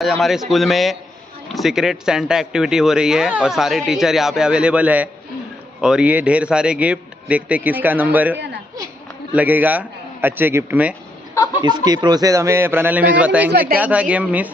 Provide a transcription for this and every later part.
आज हमारे स्कूल में सीक्रेट सेंटा एक्टिविटी हो रही है और सारे टीचर यहाँ पे अवेलेबल है और ये ढेर सारे गिफ्ट देखते किसका नंबर लगेगा अच्छे गिफ्ट में। इसकी प्रोसेस हमें प्रणाली मिस बताएंगे। क्या था गेम मिस?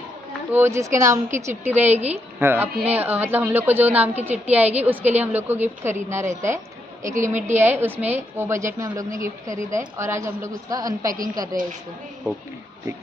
वो जिसके नाम की चिट्ठी रहेगी, हाँ। अपने मतलब हम लोग को जो नाम की चिट्ठी आएगी उसके लिए हम लोग को गिफ्ट खरीदना रहता है। एक लिमिट दिया है, उसमें वो बजट में हम लोग ने गिफ्ट खरीदा है और आज हम लोग उसका अनपैकिंग कर रहे हैं इसको। ओके ठीक,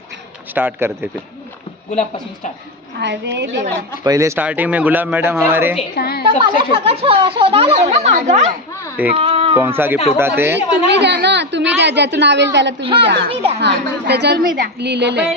स्टार्ट करते फिर। गुलाब पासून स्टार्ट। अरे देवा, पहले स्टार्टिंग में गुलाब मैडम हमारे एक कौन सा गिफ्ट उठाते हैं? तुम्ही द्या ना, तुम्ही द्या, ज्यातून आवेल त्याला तुम्ही द्या। हा, त्याच्यावर मी द्या लिहिलेलं आहे।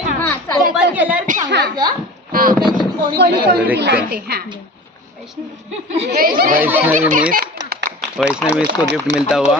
वैष्णवी मिस को गिफ्ट मिलता हुआ।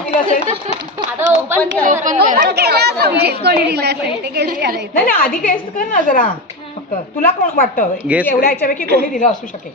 नाही आधी गेस्ट कर ना जरा, फक्त तुला कोण वाटतं Guess- एवढ्या याच्यापैकी कोणी दिलं असू शकेल?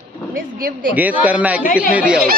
गेस करना है कि किसने दिया होगा।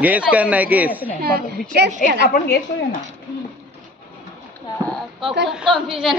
गेस करना है गेस। असं नाही. बघ, विचार. एक आपण गेस करूया ना. कन्फ्युजन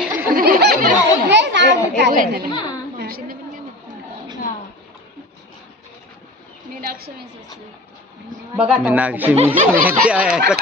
बघा आता. मीनाक्षी मिस ने दिया है ऐसा।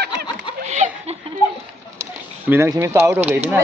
मीनाक्षी मिस तो आउट हो गई थी ना।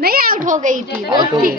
नहीं आउट हो गई थी वो Out हो थी गई।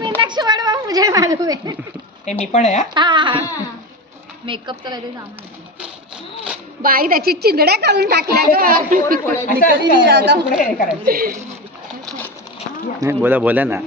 मीनाक्षी मैडम मुझे मालूम है। हे मी पण आहे हा. मेकअपचं काहीतरी सामान बाई त्याची चिंदड्या काढून टाकल्या असं पुढे हे करायचं. नहीं, बोला बोला ना।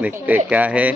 देखते क्या है।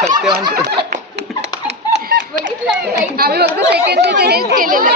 सत्यवान आम्ही फक्त सेकंड हेच केलेलं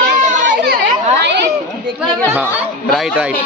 हाँ राइट राइट।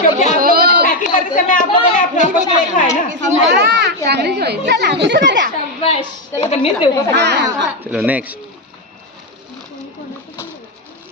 क्योंकि आप लोगों ने पैकिंग करते समय आप लोगों ने अपना आपस में देखा है ना. चांगली चॉईस। आता मीच देतो सगळ्यांना. चलो नेक्स्ट।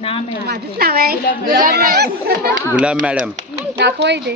माझंच नाव आहे गुलाब मॅडम। दाखवा इथे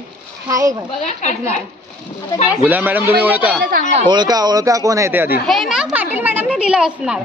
गुलाब मॅडम तुम्ही ओळखा कोण आहे ते आधी? हे ना पाटील मॅडमने दिलं असणार.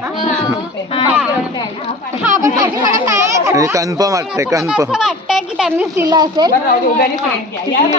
हा पण पाटील मॅडम नाही म्हणजे कन्फर्म वाटतंय कन्फर्म। असं वाटतंय की त्यांनीच दिलं असेल.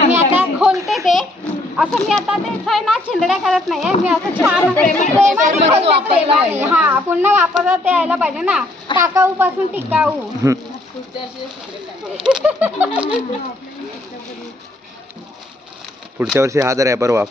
मी आता खोलते ते असं. मी आता ते ना चिंदड्या करत नाहीये. मी असं छान प्रेमाने हा पुन्हा वापरता ते यायला पाहिजे ना. टाकाऊ पासून टिकाऊ. पुढच्या वर्षी हा जर आहे परवा।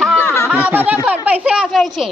हा बरोबर, पैसे वाचवायचे.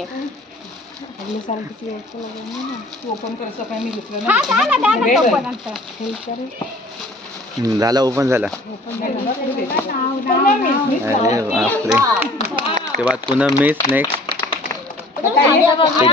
ओपन करायचं काय मी घेतलं हा द्या ना तोपर्यंत. झाला ओपन झाला। अरे बाप रे। के बाद पूनम मिस नेक्स्ट।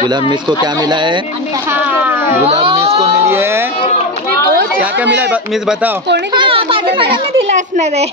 गुलाब मिस को क्या मिला है? गुलाब मिस को मिली है क्या क्या मिला है मिस बताओ। पाटील मॅडमने दिलं असणार आहे.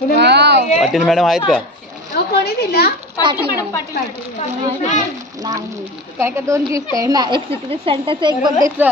पाटील मॅडम आहेत का? कोणी दिला? पाटील मॅडम. नाही काय का दोन गिफ्ट आहे ना, एक सिक्रेट सेंटाचं, एक बर्थडेचं.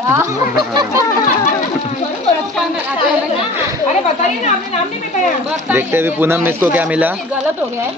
अरे बता रही ना, आपने नाम नहीं बताया. देखते हुए पूनम मिस को क्या मिला? गलत हो गया है.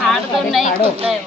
हार्ड तो नहीं होता है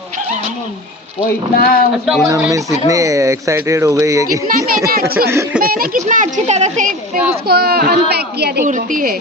वो इतना पूनम मिस इतनी एक्साइटेड हो गई है कि मैंने कितना अच्छी तरह से उसको अनपैक किया. कुर्ती है.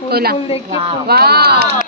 खोला. वाह.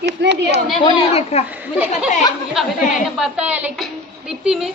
किसने दिया? वो नहीं देखा. मुझे पता है लेकिन दीप्ति मिस.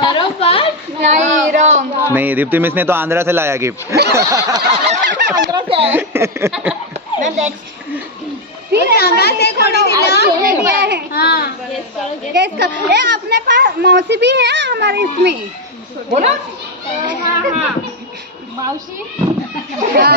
बरोबर नहीं, रॉन्ग. नहीं दीप्ति मिस ने तो आंध्रा से लाया गिफ्ट। आंध्रा से आया. फिर कोनी दिया है. हाँ गेस कर. ये अपने पास मौसी भी है हमारे इसमें. बोला मावशी.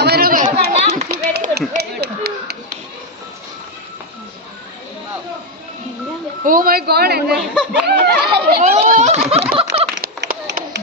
बरोबर. Oh my God!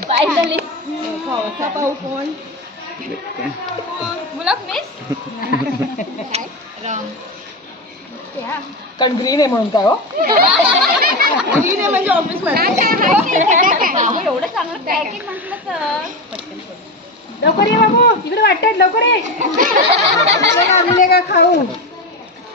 फाइनली. देखते हैं। ऑफ मिस कारण ग्रीन आहे म्हणून काय हो ग्रीन आहे म्हणजे ऑफिस एवढं चांगलं पॅकिंग म्हटलं तर लवकर ये बाबू इकडे वाटतंय लवकर ये का खाऊ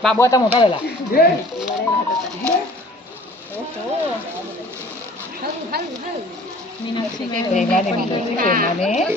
बाबू आता मोठा झाला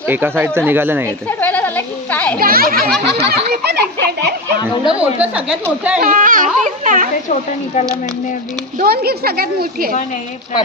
एका साईडचं निघालं नाही ते. व्हायला झालं की काय मी पण एक्साइटेड आहे. एवढं मोठं सगळ्यात मोठं आहे हा, तेच ना. छोटं निकाला मैंने अभी 2 गिफ्ट सगळ्यात मोठी आहे.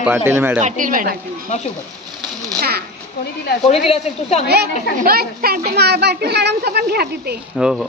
पाटील मॅडम. हा. कोणी दिलं असेल तू सांग बस पाटील मॅडमचं पण घ्या तिथे. हो हो.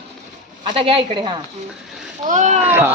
आता घ्या इकडे हा हा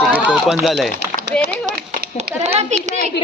तिकीट ओपन झालंय. Very good. चला पिकनिक.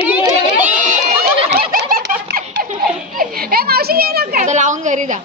ए मावशी ये ना लावून घरी जा.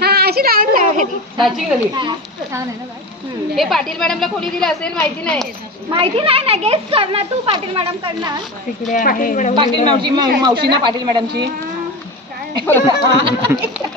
हा अशी लावून जा घरी. दाची घरी छान आहे ना बाई. हे पाटील मॅडमला कोणी दिलं असेल माहिती नाही माहिती नाही ना गेस कर ना तू पाटील मॅडम कडनं. तिकडे पाटील मावशी ना पाटील मॅडमची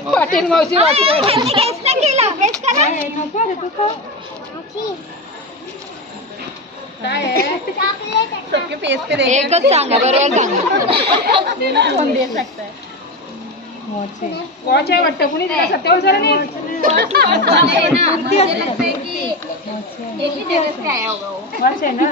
पाटील मावशी गेस नाही केलं गेस करा. एकच सांगा बरोबर सांगा वॉच आहे वाटतं कुणी दिला सत्यावर झालं नाही वॉच आहे ना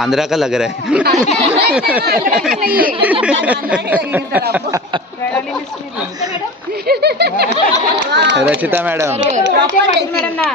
आंध्रा का लग रहा है. रचिता मॅडम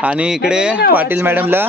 आणि इकडे पाटील मॅडमला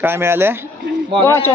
काय मिळालंय. वॉच.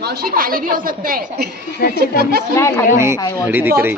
मावशी खाली भी हो सकता है नहीं घड़ी दिख रही.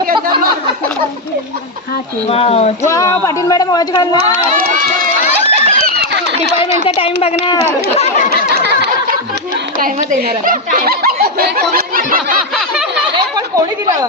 वाव पाटील मॅडम वॉच घालला डिपार्टमेंटचा टाइम बघणार टाइमच येणार पण कोणी दिलं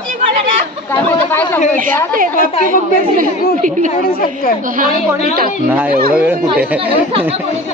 नाही एवढा वेळ कुठे.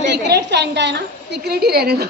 सीक्रेट सैंटा है ना सीक्रेट ही रहने दो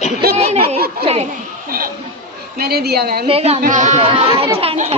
मैंने दिया मैम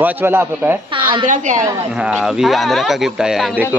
वॉच वाला आपका है. आंध्रा से आया हुआ हाँ अभी आंध्रा का गिफ्ट आया है देखो.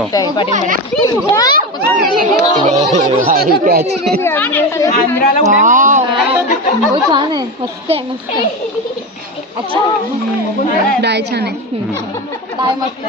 आंध्राला हो छान आहे मस्त आहे मस्त आहे. अच्छा डाय छान आहे. डाय मस्त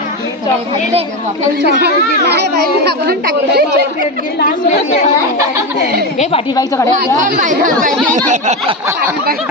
हे पाटीलबाईचं कडे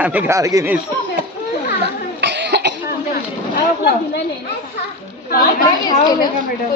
आम्ही गार्गिनीस.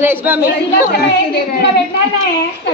रेशमा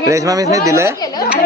रेशमा मिसने दिलंय.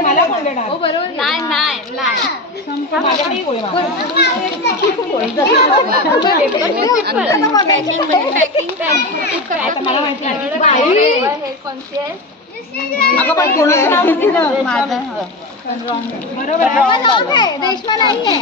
मला कोण देणार नाही नाही नाही अगं पण कोणाचं नाव दिलं रेशमा नाहीये.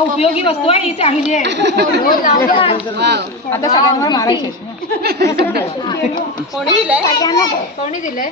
उपयोगी वस्तू आहे ही चांगली आहे आता सगळ्यांवर मारायची कोणी दिलंय कोणी दिलंय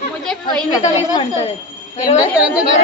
मुझे सरांचं गिफ्ट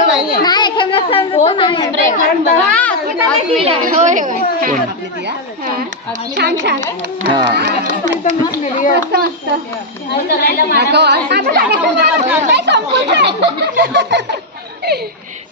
नाहीये नाही छान छान हा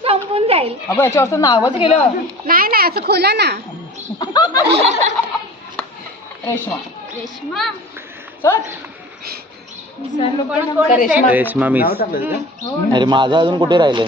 संपून जाईल. अगं याच्यावर नावच गेलं नाही नाही असं खोला ना. रेशमा रेशमा रेशमा मिस. अरे माझं अजून कुठे राहिलंय.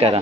करा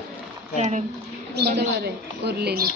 उरलेली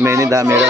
मैंने दा मेरा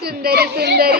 सुंदरी सुंदरी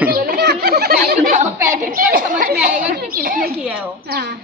समझ में आएगा कि किसने किया है वो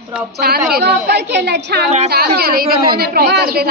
प्रॉपर केलं छान प्रॉपर ते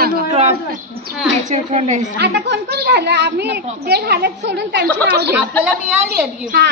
आता कोण कोण झालं आम्ही ते झालं सोडून त्यांची नाव घे. आपल्याला मिळाली आहेत गिफ्ट हा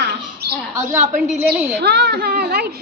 अजून आपण दिले नाही हा हा राईट.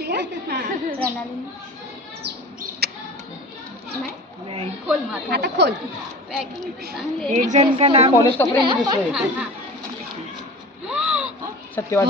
खोल मार आता खोल. पॅकिंग चांगली एक जण का नाम पोलीस कपडे सत्यवान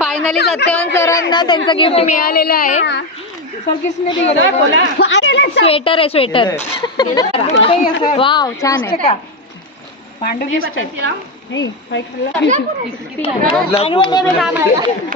फायनली सत्यवान सरांना त्यांचं गिफ्ट मिळालेलं आहे. सर किसने दिया बोला स्वेटर आहे स्वेटर. वाव छान आहे. पांडव गिफ्ट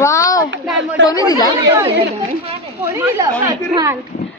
वाव कोणी दिला?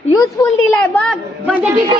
युजफुल दिलाय बघ. म्हणजे किती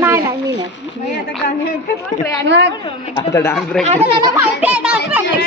नाही नाही मी नाही. आता डान्स ब्रेक. आता त्यांना माहिती आहे dance practice.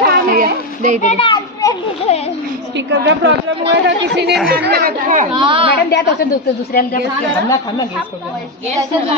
छान आहे. दे इथे. स्पीकर का प्रॉब्लम हुआ था किसी ने नाम में रखा. मॅडम द्या तसं दुसऱ्याला द्या. थांबना गेस करूया.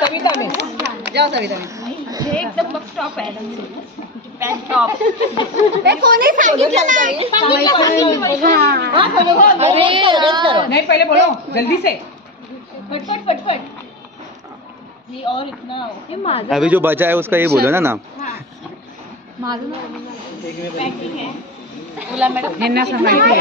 सविता मिस जाओ सविता मिस. हे कोणी सांगितलं नाही. नहीं पहले बोलो जल्दी से. अभी जो बचा है उसका ये बोलो ना नाम. निन्ना सांगायचं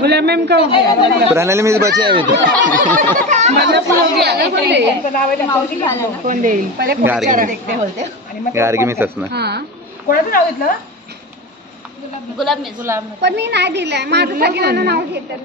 गुलाम मैम का हो गया. प्रणाली मिस बचे है अभी तो. मतलब हो गया. त्यांचं नाव आहे कोण देईल पहिले गार्गी मिस. देखते बोलते आणि मग गार्गी मिस असणार. कोणाचं नाव घेतलं. पण मी नाही दिलंय. माझं सगळ्यांना नाव घेतात.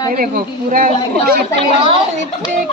हे देखो पूरा लिपस्टिक.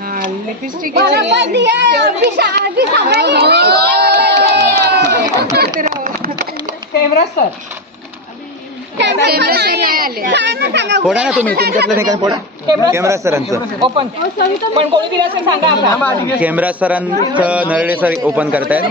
हाँ लिपस्टिक मला पण दिया है. अभी सगळ्यांनी कैमरा सर. फोडा ना तुम्ही तुमच्यातलं नाही काय फोडा. कॅमेरा सरांचं ओपन पण कोणी दिलं असेल सांगा आता. कॅमेरा सरांचं नरळे सर ओपन करतायत.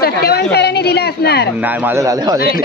सत्यवान सरांनी दिला असणार. नाही माझं झालं ऑलरेडी.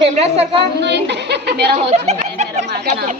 कैमरा सर का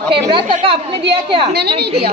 कैमरा सर का आपने दिया क्या. मैंने नहीं दिया.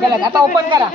चला आता ओपन करा.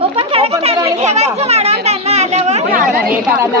ओपन ठेवायचं मॅडम त्यांना आल्यावर. हे करा ना.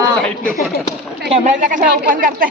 कॅमेराला कशा ओपन करताय.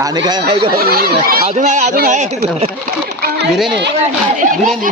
आणि काय नाही का अजून आहे अजून आहे. बिर्याणी बिर्याणी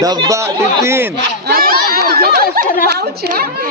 डब्बा टिफिन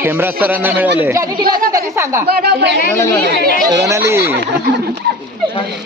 कॅमेरा सरांना मिळाले. ज्यांनी दिलं असेल त्यांनी सांगा. प्रणाली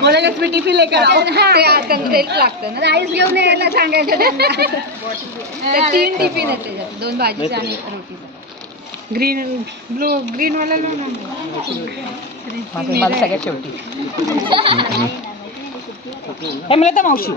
बोलायला मी टिफिन लेकर आओ. ते आता तेच लागतं ना. राईस घेऊन यायला सांगायचं त्यांना. ते 3 टिफिन आहेत त्याच्यात. 2 भाजीचा आणि 1 रोटीचा. ग्रीन ब्लू ग्रीन वाला लो ना. मला सगळ्यात शेवटी हे मला तर मावशी.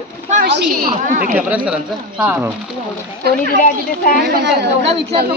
हा कोणी दिला आधी ते सांग. एवढा विचारलं.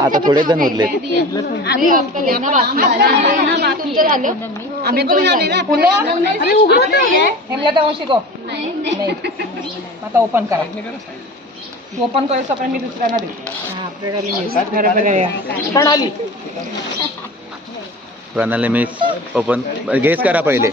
आता थोडे जण उरले. तुमचं झालं. हेमला तर मावशी को नाही. आता ओपन करा. ओपन करायचं पण मी दुसऱ्यांना दे. प्रणाली प्रणाली मिस ओपन गेस करा पहिले.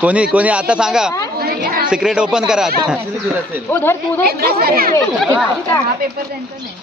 कोणी कोणी आता सांगा. सिक्रेट ओपन करा आता. हा पेपर त्यांचा नाही.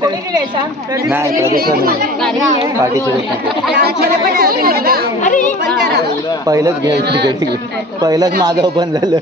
कोणी दिलायचा. नाही प्रदीप सर नाही. पार्टिसिपेट पहिलंच घ्यायचं. पहिलंच माझं ओपन झालं.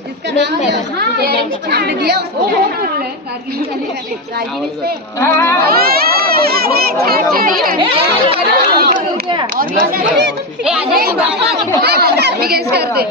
मी गेस करते.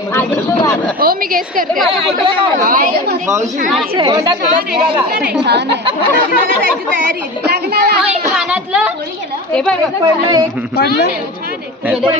हो मी गेस करते.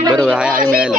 बरोबर आहे आहे मिळालं.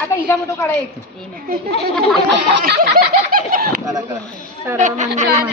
आता हिचा फोटो काढा एक.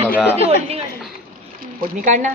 बघा फोडणी काढणार.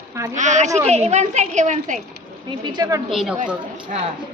वन साइड मी पीछे करतो.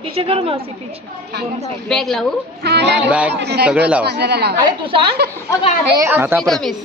पीछे करू मावशी पीछे. बॅग लावू. बॅग सगळे लावा. अरे तू सांग. हे आता अस्मिता मिस.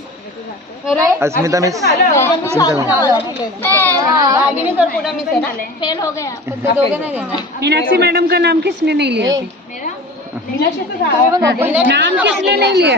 अस्मिता मिस. फक्त दोघं नाही देणार. मीनाक्षी मैडम का नाम किसने नहीं लिया. नाम किसने नहीं लिया?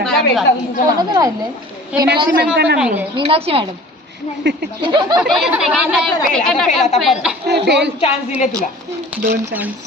मीनाक्षी मैम का नाम लिया. मीनाक्षी मॅडम. दोन चान्स दिले तुला. 2 चान्स.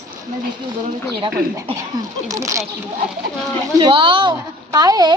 वाव काय आहे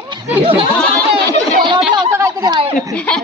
मला वाटलं असं काहीतरी आहे.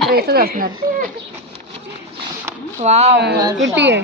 ड्रेसच असणार. वाव कुठे आहे?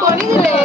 कोणी दिले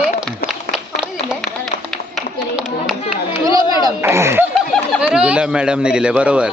तुला मॅडम. गुलाब मॅडमने दिले बरोबर.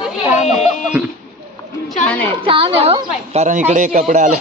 छान आहे छान आहे हो. कारण इकडे एक कपडा आला.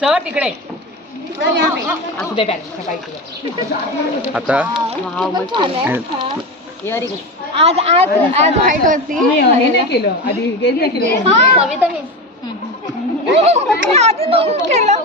सर तिकडे असू दे पॅरेंट्स सकाळी तुला. आता आज आज आज व्हाईट होती. हे नाही केलं आधी गेली नाही केलं. सविता मिस. आधी तू केलं.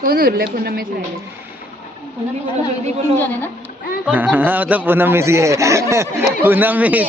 कोण उरले पुन्हा मिस राहिले. मतलब पूनम मिस ये है. पूनम मिस.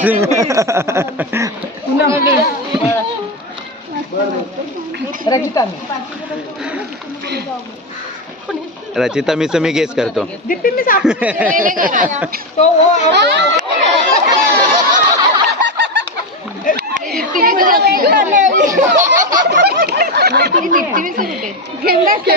रजिता मी. रचिता मिस मी गेस करतो. दीप्ती मी साफ तो वो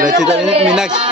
रचिता मीनाक्षी.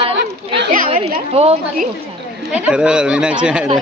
खरं मीनाक्षी मॅडम.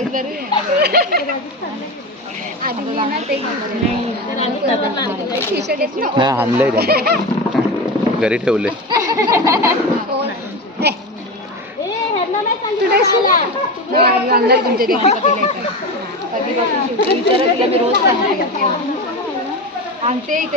नाही आणलंय त्याने. घरी ठेवले.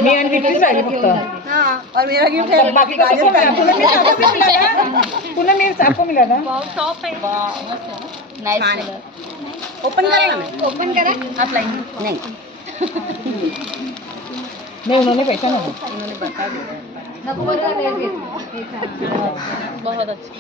मी आणि दीप्तीच राहिली फक्त. और मेरा गिफ्ट है बाकी का पुन्हा मी आपको मिला था. ओपन करेगा ना. ओपन करा. आप लाएंगे नहीं नहीं उन्होंने पैसा नहीं बहुत अच्छा.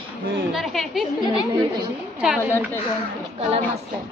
कलर मस्त आहे.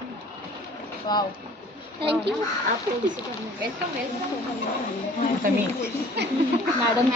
Wow thank you. मॅडम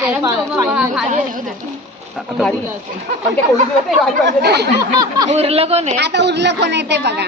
उरलं कोण आहे आता उरलं कोण आहे ते बघा.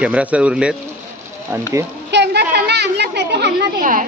कॅमेरा सर उरलेत. आणखी खेमदा त्यांना आणलाच नाही ते ह्यांना देणार आहे.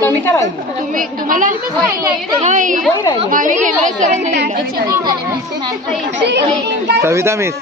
कविता राहिली. तुम्हाला माझी कॅमेरा सर सविता मिस.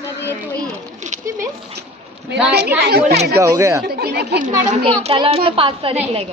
इसका हो गया. त्याला वाटतं 5 तारीखला आहे.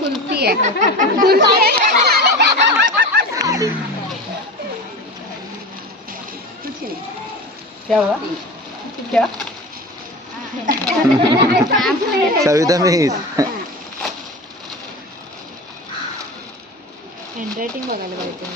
कुर्ती आहे. क्या हुआ क्या सविता मिस. हँडरायटिंग बघायला पाहिजे.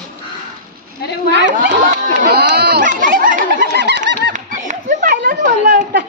मी पहिलाच बोलला होता.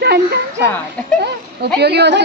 छान छान छान. उपयोगी वस्तू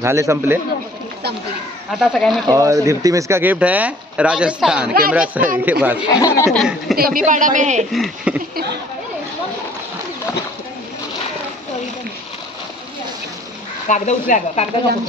झाले संपले. आता सगळ्यांनी और दीप्ति मिस का गिफ्ट है राजस्थान. कैमरा सर के पास. टेमीपाड़ा में है. कागद उचल्या ग. कागद नको.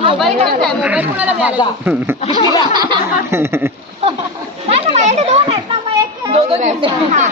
मोबाईल कुणाला मिळाला.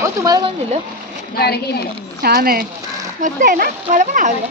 हो तुम्हाला कोण दिलं. छान आहे. मस्त आहे ना. मला पण आवडलं.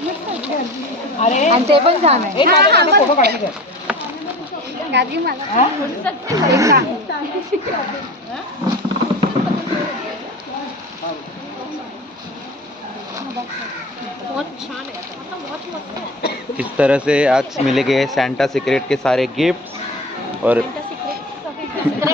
अरे आणि ते पण छान आहे. एक माझ्या फोटो काढायचे. गादी मला इस तरह से आज मिलेंगे सैंटा सीक्रेट के सारे गिफ्ट्स और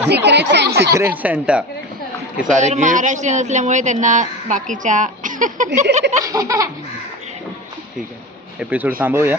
सीक्रेट सैंटा के सारे गिफ्ट. महाराष्ट्रीयन असल्यामुळे त्यांना बाकीच्या ठीक है एपिसोड थांबवूया.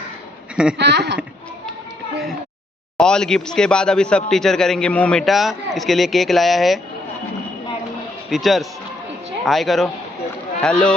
ऑल गिफ्ट्स के बाद अभी सब टीचर करेंगे मुंह मीठा. इसके लिए केक लाया है. टीचर्स हाय करो. हॅलो.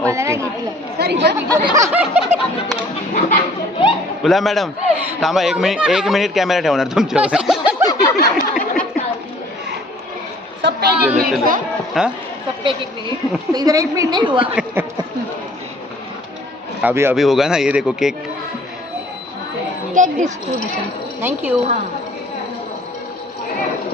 ओके बोला मॅडम. थांबा 1 मिनिट कॅमेरा ठेवणार तुमच्यावर. चलो चलो. हाँ तो इधर 1 मिनट नहीं हुआ. अभी होगा ना. ये देखो cake. Cake distribution. Thank you.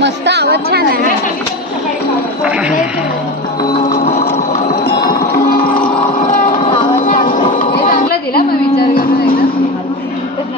मस्त आवाज छान आहे. चांगला दिला मग विचार करून एकदा.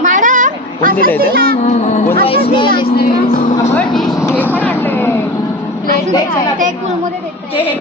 मॅडम कोण असंच दिलंय ते? दिला. कोण? असंच दिला. हे पण आणलंय. ते कुलमध्ये देते.